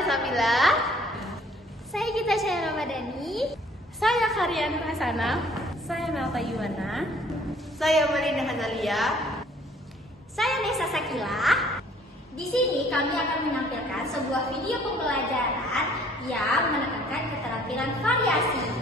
Salsabila. Saya Gita Syahra Ramadhani. Saya Karya Nur Hasana. Saya Melka Yuwana. Saya Marina Hanalia. Saya Nesa Sakila. Di sini kami akan menampilkan sebuah video pembelajaran yang menekankan keterampilan variasi.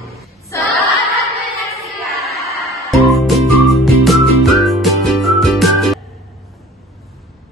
Selamat menyaksikan.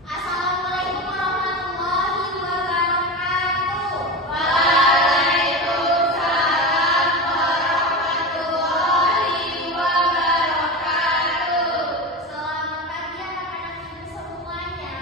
Assalamualaikum warahmatullahi wabarakatuh. Waalaikumsalam warahmatullahi wabarakatuh. Selamat pagi anak-anak ibu semuanya.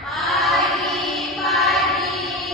Pagi,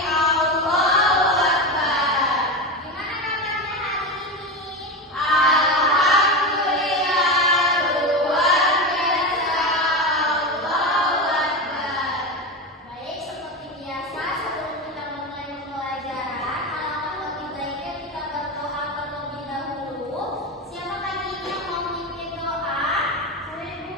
Allahu Akbar. Gimana kabarnya hari ini?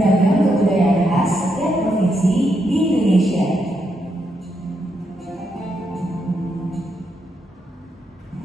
beragam kebudayaan khas setiap provinsi di Indonesia.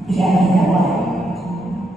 Tidak terdapat.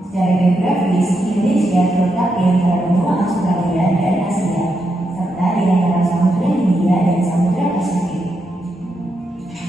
Secara geografis, Indonesia terletak di antara benua Australia dan Asia, serta di antara Samudra Hindia dan Samudra Pasifik.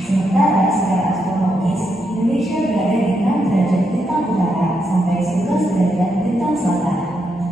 Sementara secara astronomis, Indonesia berada di 6 derajat lintang utara sampai 11 derajat lintang selatan,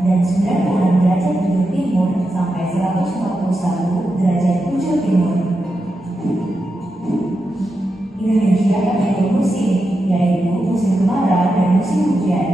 dan 96 derajat bujur timur sampai 141 derajat bujur timur. Indonesia punya 2 musim, yaitu musim kemarau dan musim hujan.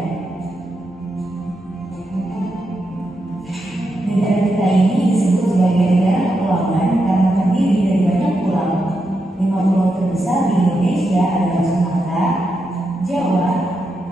Negara kita ini disebut sebagai negara kepulauan karena terdiri dari banyak pulau. 5 pulau terbesar di Indonesia adalah Sumatera, Jawa,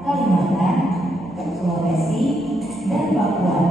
Kalimantan, Sulawesi, dan Papua.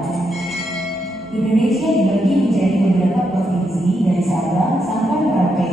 Indonesia dibagi menjadi beberapa provinsi dari Sabang sampai Merauke.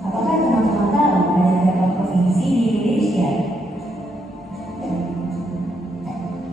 Apakah teman-teman tahu ada berapa provinsi di Indonesia?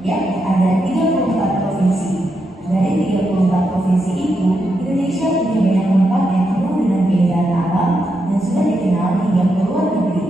Ya, ada 34 provinsi. Dari 34 provinsi itu, Indonesia punya banyak tempat yang penuh dengan keindahan alam dan sudah dikenal hingga ke luar negeri.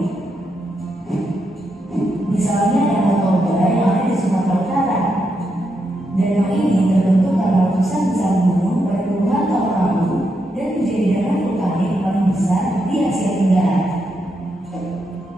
Misalnya Danau Toba yang ada di Sumatera Utara. Danau ini terbentuk karena letusan besar gunung pada puluhan tahun lalu dan menjadi danau vulkanik paling besar di Asia Tenggara.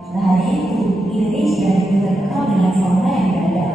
Tak hanya itu, Indonesia juga terkenal dengan fauna yang beragam.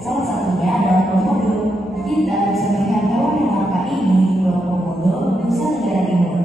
Salah satunya adalah komodo. Kita bisa melihat hewan yang langka ini di Pulau Komodo, Nusa Tenggara Timur.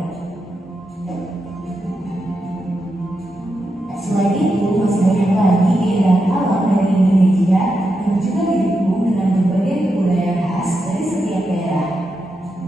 Selain itu, masih banyak lagi keindahan alam dari Indonesia yang juga didukung dengan berbagai kebudayaan khas dari setiap daerah.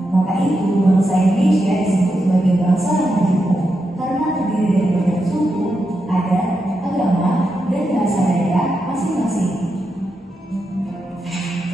Maka itu, bangsa Indonesia disebut sebagai bangsa yang majemuk karena terdiri dari banyak suku, adat, agama, dan bahasa daerah masing-masing.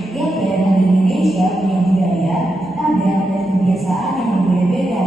Setiap daerah di Indonesia punya budaya, adat, dan kebiasaan yang berbeda-beda.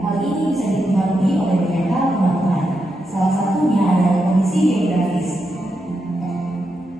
Hal ini bisa dipengaruhi oleh banyak hal, teman-teman. Salah satunya adalah kondisi geografis.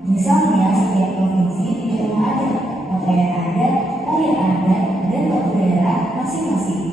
Misalnya, setiap provinsi punya rumah adat, pakaian adat, tarian adat, dan batu daerah masing-masing.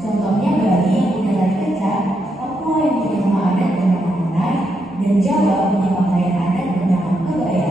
Contohnya Bali yang punya tari kecak, Papua yang punya rumah adat bernama Menai, dan Jawa punya pakaian adat bernama kebaya.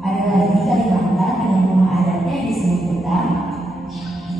Ada lagi Kalimantan dengan rumah adatnya yang disebut Betang,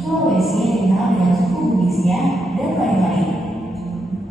Sulawesi yang dikenal dengan suku Bugisnya, dan lain-lain.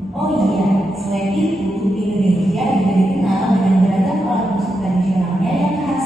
Oh iya, selain itu, Indonesia juga dikenal dengan beragam alat musik tradisionalnya yang khas,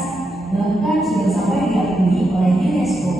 bahkan sudah sampai diakui oleh UNESCO.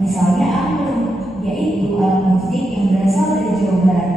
Misalnya angklung, yaitu alat musik yang berasal dari Jawa Barat.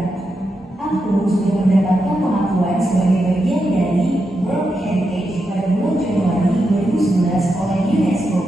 Angklung sudah mendapatkan pengakuan sebagai bagian dari World Heritage pada bulan Januari 2011 oleh UNESCO.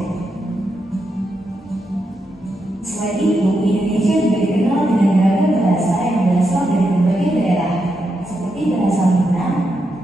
Selain itu, Indonesia juga dikenal dengan beragam bahasa yang berasal dari berbagai daerah, seperti bahasa Minang,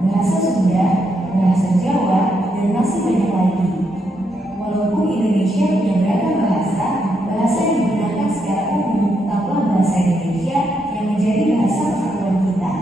bahasa Sunda, bahasa Jawa, dan masih banyak lagi. Walaupun Indonesia punya beragam bahasa, bahasa yang digunakan secara umum tetaplah bahasa Indonesia yang menjadi bahasa persatuan kita.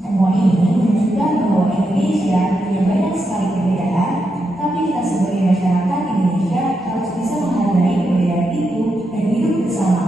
Semua ini menunjukkan bahwa Indonesia punya banyak sekali perbedaan, tapi kita sebagai masyarakat Indonesia harus bisa menghargai perbedaan itu dan hidup bersama.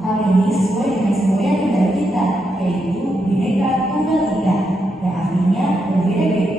Hal ini sesuai dengan semboyan negara kita, yaitu Bhinneka Tunggal Ika, yang artinya berbeda-beda.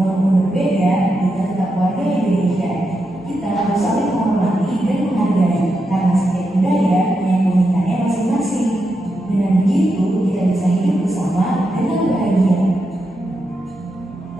Walaupun berbeda, kita tetap warga Indonesia. Kita harus saling menghormati dan menghargai, karena setiap budaya punya keunikannya masing-masing. Dengan begitu, kita bisa hidup bersama dengan bahagia.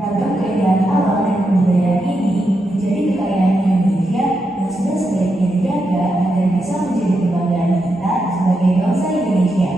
Ragam keindahan alam dan kebudayaan ini menjadi kekayaan Indonesia yang sudah sebaiknya dijaga agar bisa menjadi kebanggaan kita sebagai bangsa Indonesia.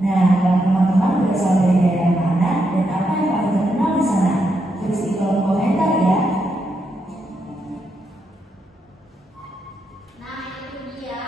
Nah, kalau teman-teman berasal dari daerah mana dan apa yang paling terkenal di sana? Tulis di kolom komentar ya. Nah, itu dia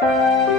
Thank